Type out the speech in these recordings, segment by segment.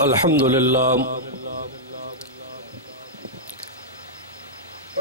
الحمدللہ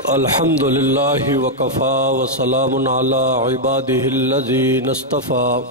الحمدللہ وکفا وسلام علی عبادہ الذین اصطفیٰ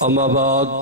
اما بعد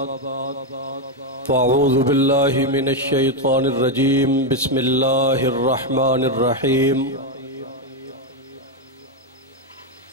فاعوذ باللہ من الشیطان الرجیم بسم اللہ الرحمن الرحیم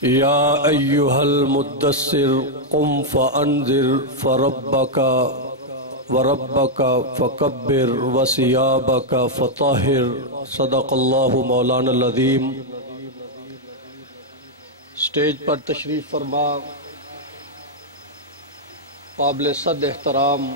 یا ایہا المدثر قم فانذر فربک وربک فکبر وثیابک فطہر صدق اللہ مولانا العظیم۔ سٹیج پر تشریف فرما قابل صد احترام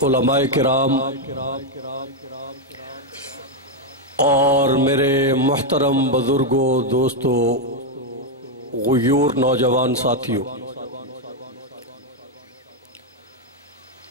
علماء کرام اور میرے محترم بزرگوں، دوستوں، غیور نوجوان ساتھیوں،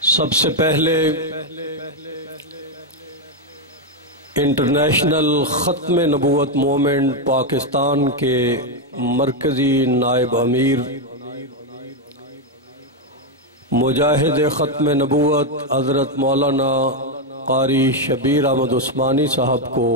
سب سے پہلے انٹرنیشنل ختم نبوت موومنٹ پاکستان کے مرکزی نائب امیر مجاہد ختم نبوت حضرت مولانا قاری شبیر احمد عثمانی صاحب کو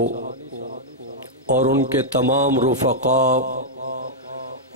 اور ان کے تمام رفقاء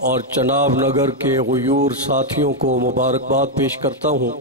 اور چناب نگر کے غیور ساتھیوں کو مبارکباد پیش کرتا ہوں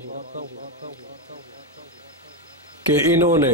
کہ انہوں نے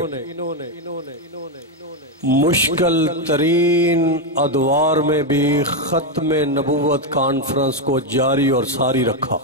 مشکل ترین ادوار میں بھی ختم نبوت کانفرنس کو جاری اور ساری رکھا۔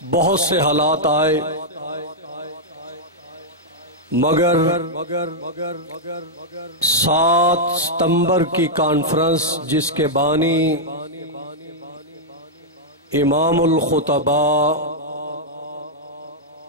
بہت سے حالات آئے مگر 7 ستمبر کی کانفرنس جس کے بانی امام الخطباء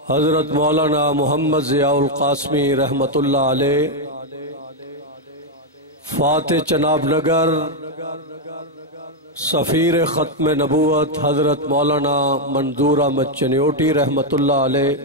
حضرت مولانا محمد ضیاء القاسمی رحمت اللہ علیہ، فاتح چناب نگر، سفیر ختم نبوت حضرت مولانا منظور احمد چنیوٹی رحمت اللہ علیہ،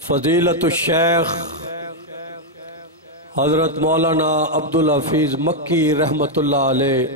فضیلت الشیخ حضرت مولانا عبدالحفیظ مکی رحمت اللہ علیہ،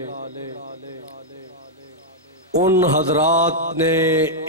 ان حضرات نے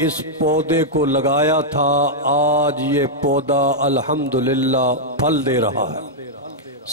اس پودے کو لگایا تھا۔ آج یہ پودا الحمدللہ پھل دے رہا ہے،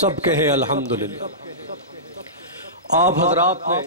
سب کہیں الحمدللہ۔ آپ حضرات نے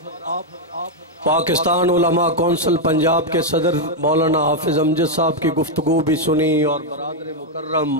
پاکستان علماء کونسل پنجاب کے صدر مولانا حافظ امجد صاحب کی گفتگو بھی سنی اور برادر مکرم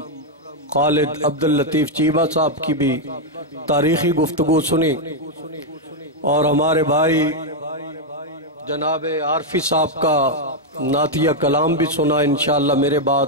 خالد عبداللطیف چیبہ صاحب کی بھی تاریخی گفتگو سنی اور ہمارے بھائی جناب عارفی صاحب کا نعتیہ کلام بھی سنا۔ انشاءاللہ میرے بعد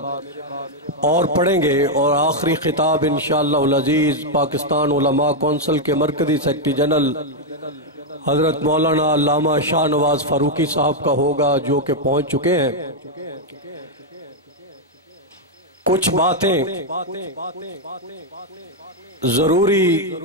اور پڑھیں گے اور آخری خطاب انشاءاللہ العزیز پاکستان علماء کونسل کے مرکزی سیکریٹری جنرل حضرت مولانا علامہ شاہ نواز فاروقی صاحب کا ہوگا جو کہ پہنچ چکے ہیں۔ کچھ باتیں ضروری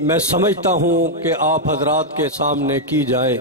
میں سمجھتا ہوں کہ آپ حضرات کے سامنے کی جائیں۔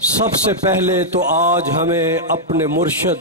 سب سے پہلے تو آج ہمیں اپنے مرشد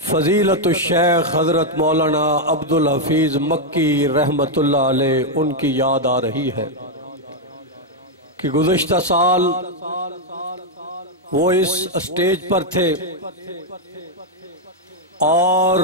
فضیلت الشیخ حضرت مولانا عبدالحفیظ مکی رحمت اللہ علیہ ان کی یاد آ رہی ہے کہ گزشتہ سال وہ اس اسٹیج پر تھے اور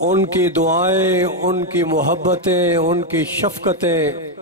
ان کی دعائیں، ان کی محبتیں، ان کی شفقتیں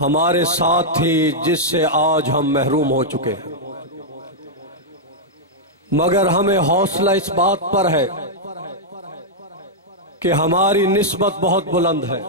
ہمارے ساتھ تھی جس سے آج ہم محروم ہو چکے ہیں، مگر ہمیں حوصلہ اس بات پر ہے کہ ہماری نسبت بہت بلند ہے۔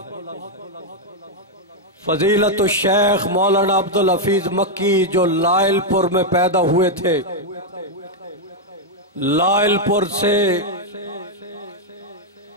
فضیلت الشیخ مولانا عبدالحفیظ مکی جو لائل پور میں پیدا ہوئے تھے، لائل پور سے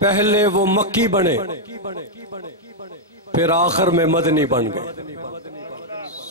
پہلے وہ مکی بنے، پھر آخر میں مدنی بن گئے۔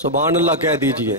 سبحان اللہ کہہ دیجئے،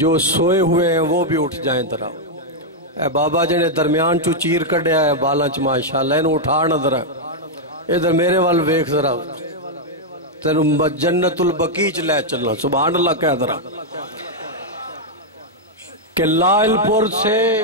جو سوئے ہوئے ہیں وہ بھی اٹھ جائیں ذرا۔ اے بابا جی نے درمیان چو چیر کڈیا ہے بالاں چ ماشاءاللہ، انہوں اٹھانا ذرا، ادھر میرے وال ویکھ ذرا، تینوں جنت البقیع چ لے چلنا۔ سبحان اللہ کہہ ذرا کہ لائل پور سے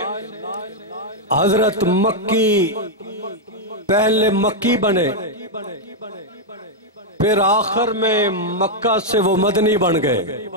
حضرت مکی پہلے مکی بنے، پھر آخر میں مکہ سے وہ مدنی بن گئے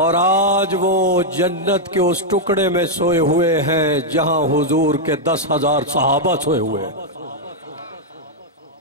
اور آج وہ جنت کے اس ٹکڑے میں سوئے ہوئے ہیں جہاں حضور کے 10,000 صحابہ سوئے ہوئے ہیں۔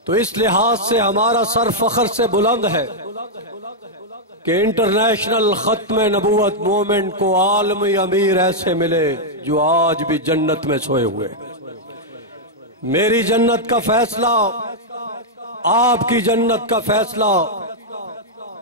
تو اس لحاظ سے ہمارا سر فخر سے بلند ہے کہ انٹرنیشنل ختم نبوت مومنٹ کو عالمی امیر ایسے ملے جو آج بھی جنت میں سوئے ہوئے ہیں۔ میری جنت کا فیصلہ، آپ کی جنت کا فیصلہ،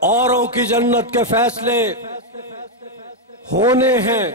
اوروں کی جنت کے فیصلے ہونے ہیں،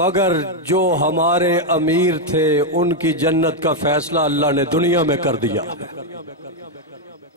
مگر جو ہمارے امیر تھے ان کی جنت کا فیصلہ اللہ نے دنیا میں کر دیا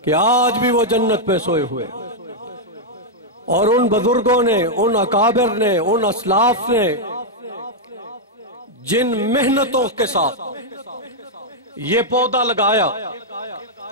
کہ آج بھی وہ جنت میں سوئے ہوئے، اور ان بزرگوں نے، ان اکابر نے، ان اسلاف نے جن محنتوں کے ساتھ یہ پودا لگایا،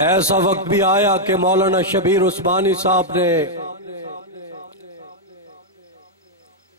ایسا وقت بھی آیا کہ مولانا شبیر عثمانی صاحب نے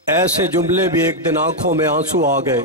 ایسے جملے بھی ایک دن آنکھوں میں آنسو آ گئے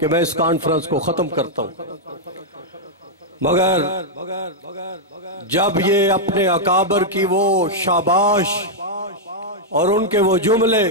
کہ میں اس کانفرنس کو ختم کرتا ہوں، مگر جب یہ اپنے اکابر کی وہ شاباش اور ان کے وہ جملے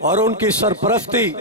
اور ان کی سرپرستی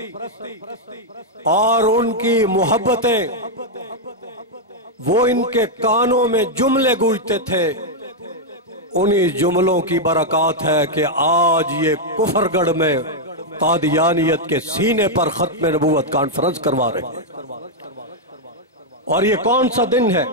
اور ان کی محبتیں وہ ان کے کانوں میں جملے گونجتے تھے، انہی جملوں کی برکات ہے کہ آج یہ کفر گڑھ میں قادیانیت کے سینے پر ختم نبوت کانفرنس کروا رہے ہیں۔ اور یہ کون سا دن ہے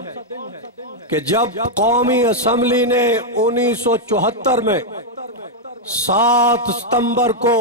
کہ جب قومی اسمبلی نے 1974 میں 7 ستمبر کو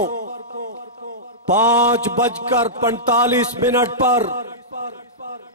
5:45 پر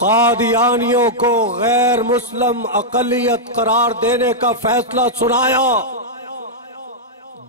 قادیانیوں کو غیر مسلم اقلیت قرار دینے کا فیصلہ سنایا،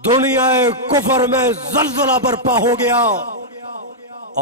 دنیا کفر میں زلزلہ برپا ہو گیا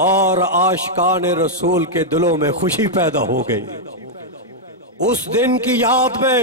اور عاشقان رسول کے دلوں میں خوشی پیدا ہو گئی۔ اس دن کی یاد میں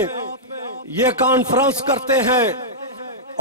یہ کانفرنس کرتے ہیں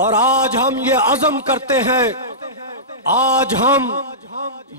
اور آج ہم یہ عزم کرتے ہیں، آج ہم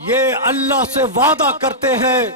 یہ اللہ سے وعدہ کرتے ہیں،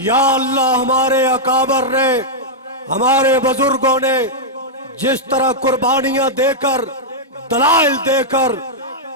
یا اللہ ہمارے اکابر نے، ہمارے بزرگوں نے جس طرح قربانیاں دے کر، دلائل دے کر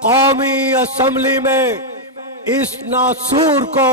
قومی اسمبلی میں اس ناسور کو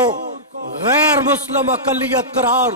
غیر مسلم اقلیت قرار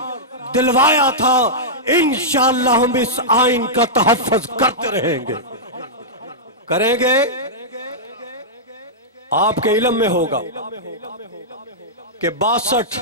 دلوایا تھا، انشاءاللہ ہم اس آئین کا تحفظ کرتے رہیں گے، کریں گے۔ آپ کے علم میں ہوگا کہ 62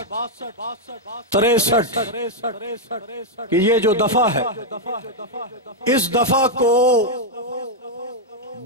63 کہ یہ جو دفعہ ہے، اس دفعہ کو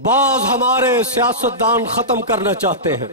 بعض ہمارے سیاستدان ختم کرنا چاہتے ہیں۔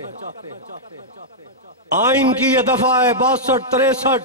آئین کی یہ دفعہ ہے 62 63،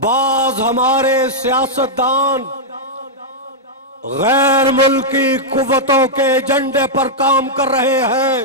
بعض ہمارے سیاستدان غیر ملکی قوتوں کے ایجنڈے پر کام کر رہے ہیں،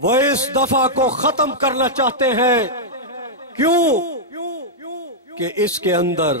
وہ اس دفعہ کو ختم کرنا چاہتے ہیں۔ کیوں؟ کہ اس کے اندر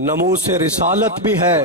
ناموس رسالت بھی ہے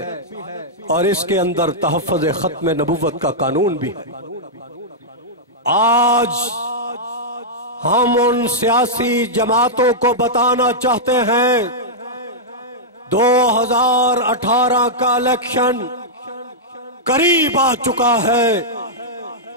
اور اس کے اندر تحفظ ختم نبوت کا قانون بھی ہے۔ آج ہم ان سیاسی جماعتوں کو بتانا چاہتے ہیں 2018 کا الیکشن قریب آ چکا ہے،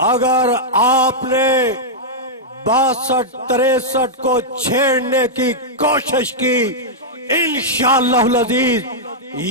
اگر آپ نے 62 63 کو چھیڑنے کی کوشش کی، انشاءاللہ العزیز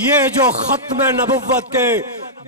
یہ جو ختم نبوت کے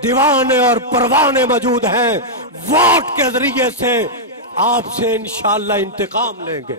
دیوانے اور پروانے موجود ہیں، ووٹ کے ذریعے سے آپ سے انشاءاللہ انتقام لیں گے۔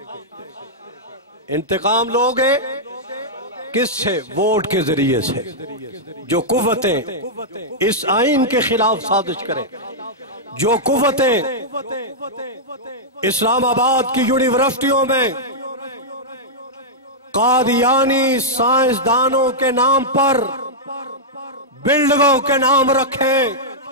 انتقام لوگے کس سے؟ ووٹ کے ذریعے سے۔ جو قوتیں اس آئین کے خلاف سازش کریں، جو قوتیں اسلام آباد کی یونیورسٹیوں میں قادیانی سائنسدانوں کے نام پر بلڈنگوں کے نام رکھیں،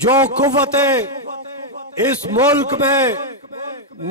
جو قوتیں اس ملک میں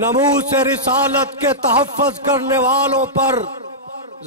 ناموس رسالت کے تحفظ کرنے والوں پر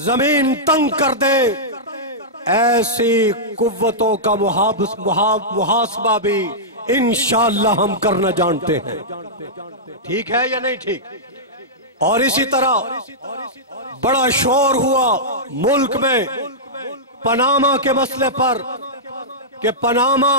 زمین تنگ کر دے، ایسی قوتوں کا محاسبہ بھی انشاءاللہ ہم کرنا جانتے ہیں۔ ٹھیک ہے یا نہیں ٹھیک؟ اور اسی طرح بڑا شور ہوا ملک میں پاناما کے مسئلے پر کہ پاناما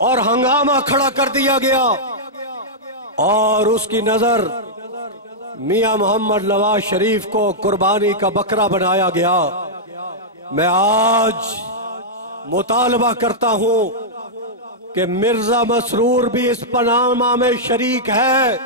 اور ہنگامہ کھڑا کر دیا گیا اور اس کی نظر میاں محمد نواز شریف کو قربانی کا بکرا بنایا گیا. میں آج مطالبہ کرتا ہوں کہ مرزا مسرور بھی اس پاناما میں شریک ہے.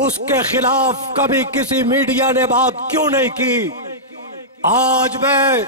اس کے خلاف کبھی کسی میڈیا نے بات کیوں نہیں کی؟ آج میں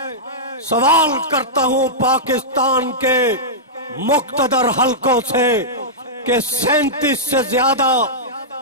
سوال کرتا ہوں پاکستان کے مقتدر حلقوں سے کہ 37 سے زیادہ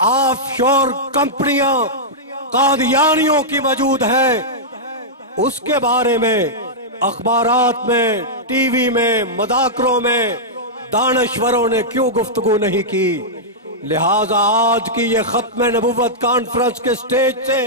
آف شور کمپنیاں قادیانیوں کی موجود ہیں. اس کے بارے میں اخبارات میں، ٹی وی میں، مذاکروں میں دانشوروں نے کیوں گفتگو نہیں کی؟ لہذا آج کی یہ ختم نبوت کانفرنس کے سٹیج سے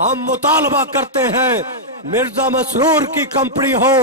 ہم مطالبہ کرتے ہیں، مرزا مسرور کی کمپنی ہو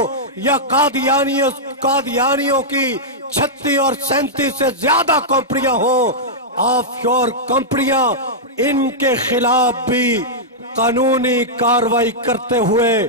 یا قادیانیوں کی 36 اور 37 سے زیادہ کمپنیاں ہوں، آف شور کمپنیاں، ان کے خلاف بھی قانونی کارروائی کرتے ہوئے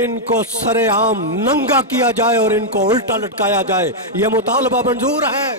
ان کو سر عام ننگا کیا جائے اور ان کو الٹا لٹکایا جائے. یہ مطالبہ منظور ہے.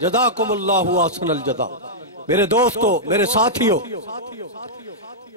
جزاکم اللہ احسن الجزا. میرے دوستو، میرے ساتھیوں،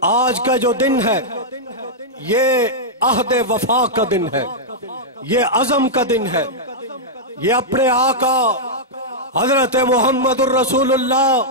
آج کا جو دن ہے یہ عہد وفا کا دن ہے، یہ عزم کا دن ہے، یہ اپنے آقا حضرت محمد الرسول اللہ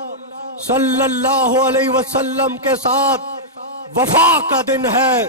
صلی اللہ علیہ وسلم کے ساتھ وفا کا دن ہے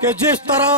کہ جس طرح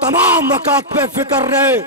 تمام مکاتب فکر نے،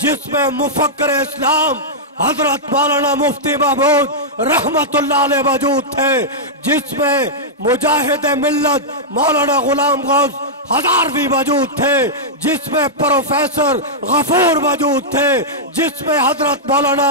جس میں مفکر اسلام حضرت مولانا مفتی محمود رحمت اللہ علیہ موجود تھے، جس میں مجاہد ملت مولانا غلام غوث ہزاروی موجود تھے، جس میں پروفیسر غفور موجود تھے، جس میں حضرت مولانا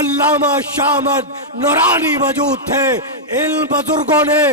علامہ شاہ احمد نورانی موجود تھے، ان بزرگوں نے،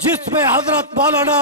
جس میں حضرت مولانا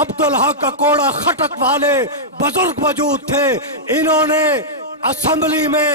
عبدالحق اکوڑا خٹک والے بزرگ موجود تھے، انہوں نے اسمبلی میں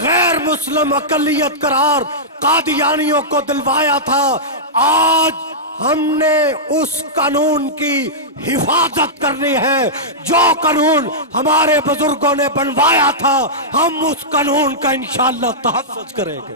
غیر مسلم اقلیت قرار قادیانیوں کو دلوایا تھا. آج ہم نے اس قانون کی حفاظت کرنی ہے جو قانون ہمارے بزرگوں نے بنوایا تھا. ہم اس قانون کا انشاءاللہ تحفظ کریں گے.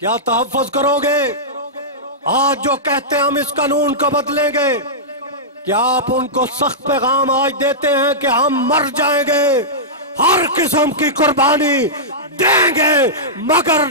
کیا تحفظ کرو گے؟ آج جو کہتے ہیں ہم اس قانون کو بدلیں گے، کیا آپ ان کو سخت پیغام آج دیتے ہیں کہ ہم مر جائیں گے، ہر قسم کی قربانی دیں گے، مگر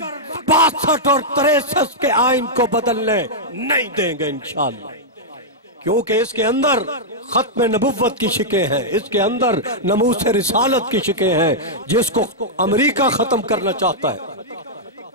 62 اور 63 کے آئین کو بدلنے نہیں دیں گے انشاءاللہ؟ کیونکہ اس کے اندر ختم نبوت کی شکیں ہیں، اس کے اندر ناموس رسالت کی شکیں ہیں، جس کو امریکہ ختم کرنا چاہتا ہے.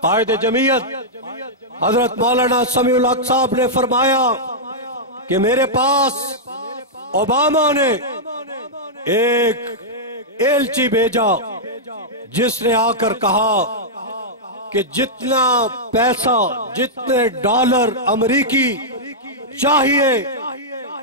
قائد جمعیت حضرت مولانا سمیع الحق صاحب نے فرمایا کہ میرے پاس اوباما نے ایک ایلچی بھیجا جس نے آ کر کہا کہ جتنا پیسہ، جتنے ڈالر امریکی چاہیے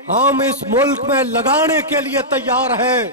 ہم اس ملک میں لگانے کے لیے تیار ہیں،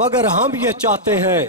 مگر ہم یہ چاہتے ہیں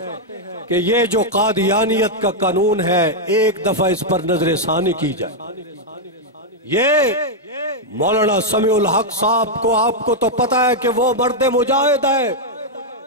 کہ یہ جو قادیانیت کا قانون ہے ایک دفعہ اس پر نظر ثانی کی جائے. یہ مولانا سمیع الحق صاحب کو، آپ کو تو پتا ہے کہ وہ مرد مجاہد ہے،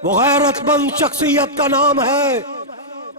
وہ غیرت مند شخصیت کا نام ہے.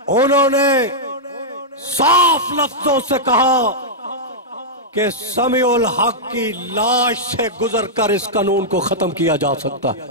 انہوں نے صاف لفظوں سے کہا کہ سمیع الحق کی لاش سے گزر کر اس قانون کو ختم کیا جا سکتا ہے.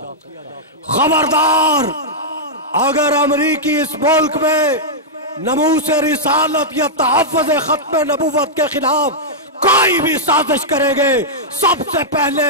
خبردار، اگر امریکی اس ملک میں ناموس رسالت یا تحفظ ختم نبوت کے خلاف کوئی بھی سازش کرے گے، سب سے پہلے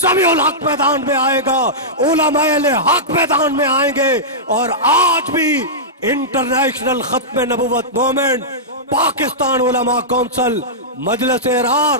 سمیع الحق میدان میں آئے گا، علماء اہل حق میدان میں آئیں گے. اور آج بھی انٹرنیشنل ختم نبوت موومنٹ، پاکستان علماء کونسل، مجلس احرار،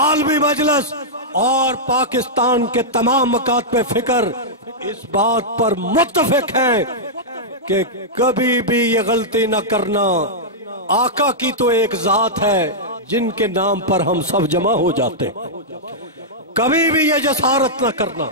عالمی مجلس اور پاکستان کے تمام مکاتب فکر اس بات پر متفق ہیں کہ کبھی بھی یہ غلطی نہ کرنا. آقا کی تو ایک ذات ہے جن کے نام پر ہم سب جمع ہو جاتے ہیں، کبھی بھی یہ جسارت نہ کرنا.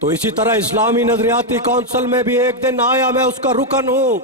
تو اسی طرح اسلامی نظریاتی کونسل میں بھی ایک دن آیا، میں اس کا رکن ہوں،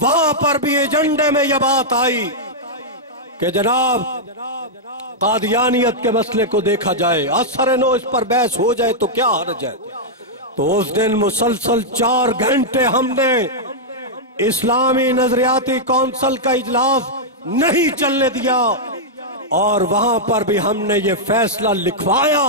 وہاں پر بھی ایجنڈے میں یہ بات آئی کہ جناب قادیانیت کے مسئلے کو دیکھا جائے، اثر نو اس پر بحث ہو جائے تو کیا حرج ہے. تو اس دن مسلسل 4 گھنٹے ہم نے اسلامی نظریاتی کونسل کا اجلاس نہیں چلنے دیا، اور وہاں پر بھی ہم نے یہ فیصلہ لکھوایا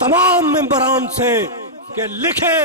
تمام ممبران سے کہ لکھے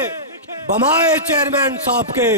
بمائے چیئرمین صاحب کے،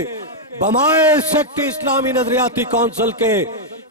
بمائے سیکٹری اسلامی نظریاتی کونسل کے،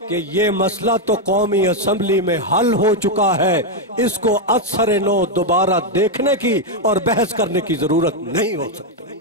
کہ یہ مسئلہ تو قومی اسمبلی میں حل ہو چکا ہے، اس کو اثر نو دوبارہ دیکھنے کی اور بحث کرنے کی ضرورت نہیں ہو سکتی۔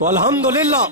تو الحمدللہ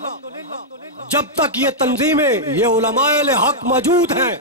جب تک یہ تنظیمیں، یہ علماء حق موجود ہیں،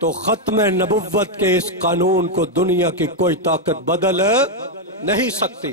تو ختم نبوت کے اس قانون کو دنیا کی کوئی طاقت بدل نہیں سکتی۔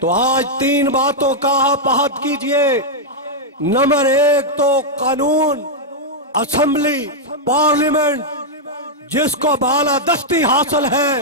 تو آج 3 باتوں کا آپ عہد کیجئے۔ نمبر 1 تو قانون، اسمبلی، پارلیمنٹ جس کو بالادستی حاصل ہے،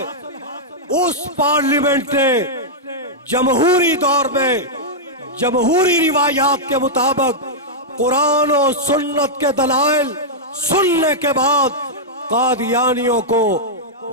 اس پارلیمنٹ نے جمہوری دور میں جمہوری روایات کے مطابق قرآن و سنت کے دلائل سننے کے بعد قادیانیوں کو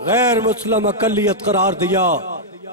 غیر مسلم اقلیت قرار دیا۔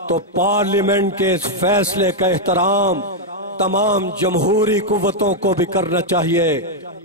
تو پارلیمنٹ کے اس فیصلے کا احترام تمام جمہوری قوتوں کو بھی کرنا چاہیے،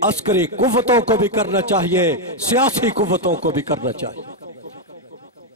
عسکری قوتوں کو بھی کرنا چاہیے، سیاسی قوتوں کو بھی کرنا چاہیے۔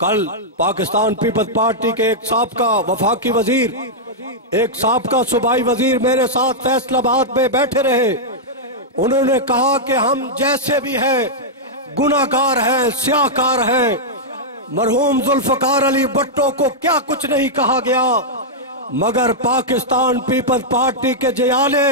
کل پاکستان پیپلز پارٹی کے ایک سابقہ وفاقی وزیر، ایک سابقہ صوبائی وزیر میرے ساتھ فیصل آباد میں بیٹھے رہے۔ انہوں نے کہا کہ ہم جیسے بھی ہیں گناہگار ہیں، سیاہکار ہیں، مرحوم ذوالفقار علی بھٹو کو کیا کچھ نہیں کہا گیا، مگر پاکستان پیپلز پارٹی کے جیالے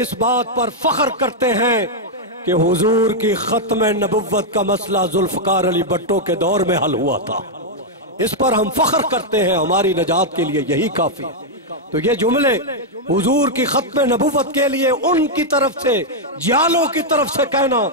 اس بات پر فخر کرتے ہیں کہ حضور کی ختم نبوت کا مسئلہ ذوالفقار علی بھٹو کے دور میں حل ہوا تھا۔ اس پر ہم فخر کرتے ہیں، ہماری نجات کے لیے یہی کافی۔ تو یہ جملے حضور کی ختم نبوت کے لیے ان کی طرف سے، جیالوں کی طرف سے کہنا،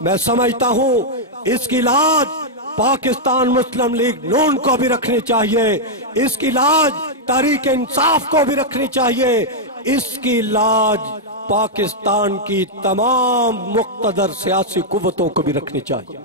میں سمجھتا ہوں اس کی لاج پاکستان مسلم لیگ نون کو بھی رکھنی چاہیے، اس کی لاج تحریک انصاف کو بھی رکھنی چاہیے، اس کی لاج پاکستان کی تمام مقتدر سیاسی قوتوں کو بھی رکھنی چاہیے۔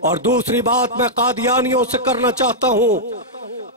اور دوسری بات میں قادیانیوں سے کرنا چاہتا ہوں،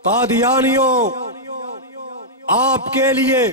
قادیانیوں، آپ کے لیے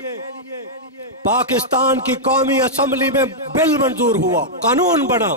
پاکستان کی قومی اسمبلی میں بل منظور ہوا، قانون بنا،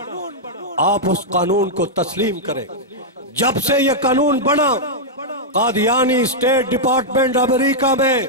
آپ اس قانون کو تسلیم کریں۔ جب سے یہ قانون بنا، قادیانی اسٹیٹ ڈپارٹمنٹ امریکہ میں،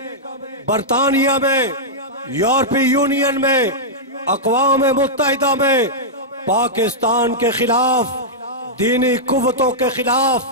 برطانیہ میں، یورپی یونین میں، اقوام متحدہ میں پاکستان کے خلاف، دینی قوتوں کے خلاف،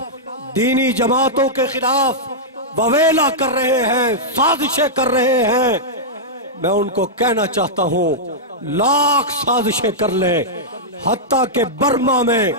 دینی جماعتوں کے خلاف وویلا کر رہے ہیں، سازشیں کر رہے ہیں۔ میں ان کو کہنا چاہتا ہوں، لاکھ سازشیں کر لیں، حتیٰ کہ برما میں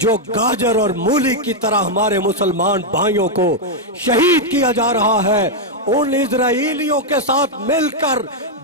جو گاجر اور مولی کی طرح ہمارے مسلمان بھائیوں کو شہید کیا جا رہا ہے، ان اسرائیلیوں کے ساتھ مل کر،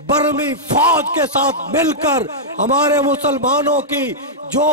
برمی فوج کے ساتھ مل کر ہمارے مسلمانوں کی جو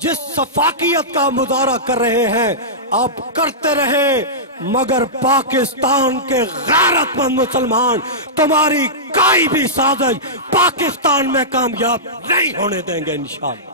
جس سفاکیت کا مظاہرہ کر رہے ہیں، آپ کرتے رہے، مگر پاکستان کے غیرت مند مسلمان تمہاری کوئی بھی سازش پاکستان میں کامیاب نہیں ہونے دیں گے انشاءاللہ۔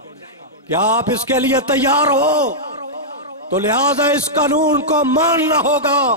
کیا آپ اس کے لیے تیار ہو؟ تو لہذا اس قانون کو ماننا ہوگا۔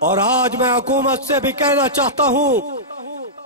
اور آج میں حکومت سے بھی کہنا چاہتا ہوں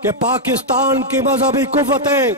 کہ پاکستان کی مذہبی قوتیں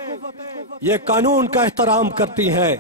یہ قانون کا احترام کرتی ہیں،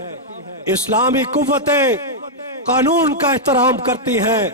اسلامی قوتیں قانون کا احترام کرتی ہیں۔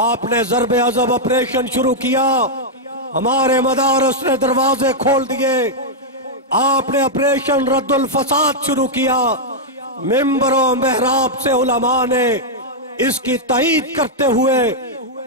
آپ نے ضرب عضب آپریشن شروع کیا، ہمارے مدارس نے دروازے کھول دیے، آپ نے آپریشن رد الفساد شروع کیا، ممبر و محراب سے علماء نے اس کی تائید کرتے ہوئے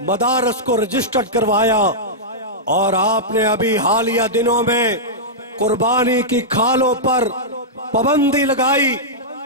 مدارس کو رجسٹرڈ کروایا، اور آپ نے ابھی حالیہ دنوں میں قربانی کی کھالوں پر پابندی لگائی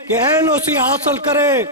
کہ NOC حاصل کرے۔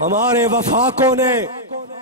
ہمارے وفاقوں نے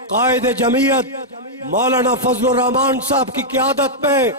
قائد جمعیت مولانا فضل الرحمان صاحب کی قیادت میں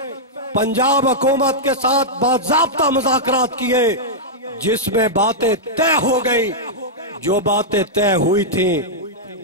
پنجاب حکومت کے ساتھ باضابطہ مذاکرات کیے، جس میں باتیں طے ہو گئی۔ جو باتیں طے ہوئی تھیں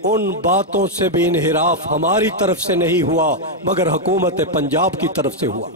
ان باتوں سے بھی انحراف ہماری طرف سے نہیں ہوا، مگر حکومت پنجاب کی طرف سے ہوا۔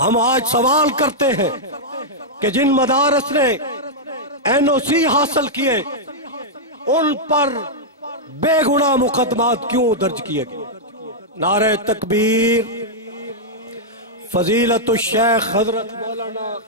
ہم آج سوال کرتے ہیں کہ جن مدارس نے NOC حاصل کیے ان پر بے گناہ مقدمات کیوں درج کیے گئے؟ نعرہ تکبیر، فضیلت الشیخ حضرت مولانا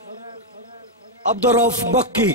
عبدالرؤف مکی،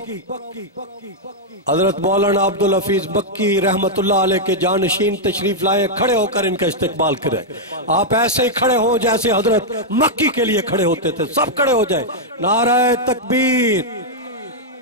حضرت مولانا عبدالحفیظ مکی رحمت اللہ علیہ کے جانشین تشریف لائے، کھڑے ہو کر ان کا استقبال کریں۔ آپ ایسے ہی کھڑے ہوں جیسے حضرت مکی کے لیے کھڑے ہوتے تھے، سب کھڑے ہو جائیں۔ نعرہ تکبیر۔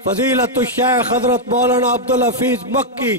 فضیلت الشیخ حضرت مولانا عبدالحفیظ مکی،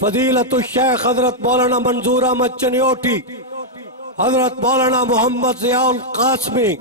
فضیلت الشیخ حضرت مولانا منظور احمد چنیوٹی، حضرت مولانا محمد ضیاء القاسمی،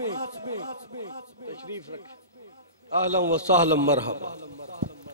اہلا و سہلا مرحبا۔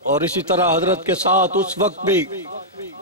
اور اسی طرح حضرت کے ساتھ اس وقت بھی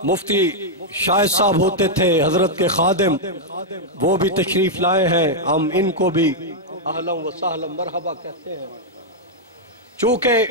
مفتی شاہد صاحب ہوتے تھے، حضرت کے خادم، وہ بھی تشریف لائے ہیں، ہم ان کو بھی اہلا و سہلا مرحبا کہتے ہیں۔ چونکہ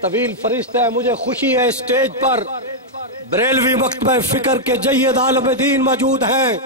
طویل فرشتہ ہے، مجھے خوشی ہے اسٹیج پر بریلوی مکتبہ فکر کے جید عالم دین موجود ہیں۔